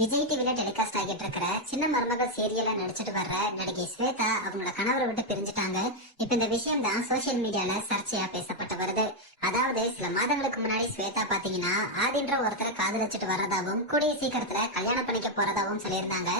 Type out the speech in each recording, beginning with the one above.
விஜய் டிவில டெலிகாஸ்ட் ஆகிட்டு இருக்கிற சின்ன மருமகள் சீரியல்ல நடிச்சிட்டு வர்ற நடிகை ஸ்வேதா அவங்களோட கணவரை விட்டு பிரிஞ்சுட்டாங்க. இப்ப இந்த விஷயம் தான் சோசியல் மீடியால சர்ச்சையா பேசப்பட்டு வருது. அதாவது சில மாதங்களுக்கு முன்னாடி ஸ்வேதா பாத்தீங்கன்னா ஆதின்ற ஒருத்தரை காதலிச்சிட்டு வர்றதாவும் கூடிய சீக்கிரத்துல கல்யாணம் பண்ணிக்க போறதாவும் சொல்லியிருந்தாங்க.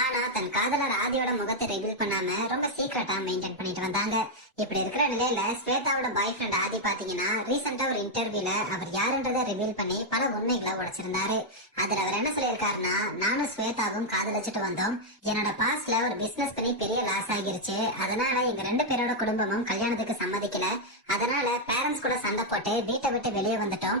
ஆனா தன் காதலர் ஆதியோட முகத்தை ரிவீல் பண்ணாம ரொம்ப சீக்கிரட்டா மெயின்டைன் பண்ணிட்டு வந்தாங்க. இப்படி இருக்கிற நிலையில ஸ்வேதாவோட பாய் ஃப்ரெண்ட் ஆதி பாத்தீங்கன்னா ரீசெண்டா ஒரு இன்டர்வியூல அவர் யாருன்றதை ரிவீல் பண்ணி பல உண்மைகளை உடைச்சிருந்தாரு. அதுல அவர் என்ன சொல்லியிருக்காருன்னா, நானும் ஸ்வேதாவும் காதலிச்சிட்டு வந்தோம். என்னோட பாஸ்ட்ல ஒரு பிசினஸ் பண்ணி பெரிய லாஸ் ஆகிருச்சு. அதனால எங்க ரெண்டு பேரோட குடும்பமும் கல்யாணத்துக்கு சம்மதிக்கல. அதனால பேரண்ட்ஸ் கூட சண்டை போட்டு வீட்டை விட்டு வெளியே வந்துட்டோம்.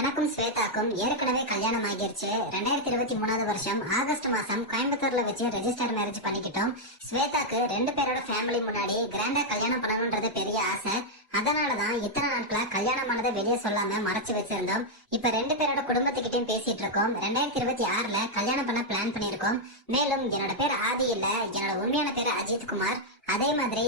எனக்கும் ஸ்வேதாக்கும் ஏற்கனவே கல்யாணம் ஆகிருச்சு. 2023 வருஷம் ஆகஸ்ட் மாசம் கோயம்புத்தூர்ல வச்சு ரெஜிஸ்டர் மேரேஜ் பண்ணிக்கிட்டோம். ஸ்வேதாக்கு ரெண்டு பேரோட ஃபேமிலி முன்னாடி கிராண்டா கல்யாணம் பண்ணணும்ன்றது பெரிய ஆசை. அதனாலதான் இத்தனை நாட்களா கல்யாணமானதை வெளியே சொல்லாம மறைச்சு வச்சிருந்தோம். இப்ப ரெண்டு பேரோட குடும்பத்துக்கிட்டையும் பேசிட்டு இருக்கோம். 2026ல கல்யாணம் பண்ண பிளான் பண்ணிருக்கோம். மேலும் என்னோட பேர் ஆதி இல்ல, என்னோட உண்மையான பேரு அஜித் குமார். அதே மாதிரி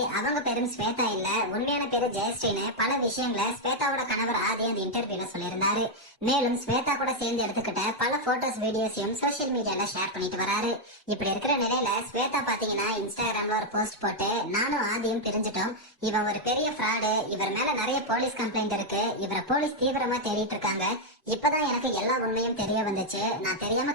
அவங்க பேரும் ஸ்வேதா இல்ல, உண்மையான பேரு ஜெயஸ்ரீன்னு பல விஷயங்களை ஸ்வேதாவோட கணவர் ஆதி அந்த இன்டர்வியூல சொல்லியிருந்தாரு. மேலும் ஸ்வேதா கூட சேர்ந்து எடுத்துக்கிட்ட பல போட்டோஸ் வீடியோஸையும் சோசியல் மீடியால ஷேர் பண்ணிட்டு வராரு. இப்படி இருக்கிற நிலையில ஸ்வேதா பாத்தீங்கன்னா இன்ஸ்டாகிராம்ல ஒரு போஸ்ட் போட்டு, நானும் ஆதியும் பிரிஞ்சிட்டோம். இவன் ஒரு பெரிய ஃப்ராடு. இவர் மேல நிறைய போலீஸ் கம்ப்ளைண்ட் இருக்கு. இவரை போலீஸ் தீவிரமா தேடிட்டு இருக்காங்க. இப்பதான் எனக்கு எல்லா உண்மையும் தெரிய வந்துச்சு. நான் தெரியாம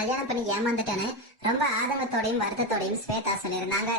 கல்யாணம் பண்ணி ஏமாந்துட்டேன்னு ரொம்ப ஆதங்கத்தோடையும் வருத்தத்தோடையும் ஸ்வேதா சொல்லியிருந்தாங்க.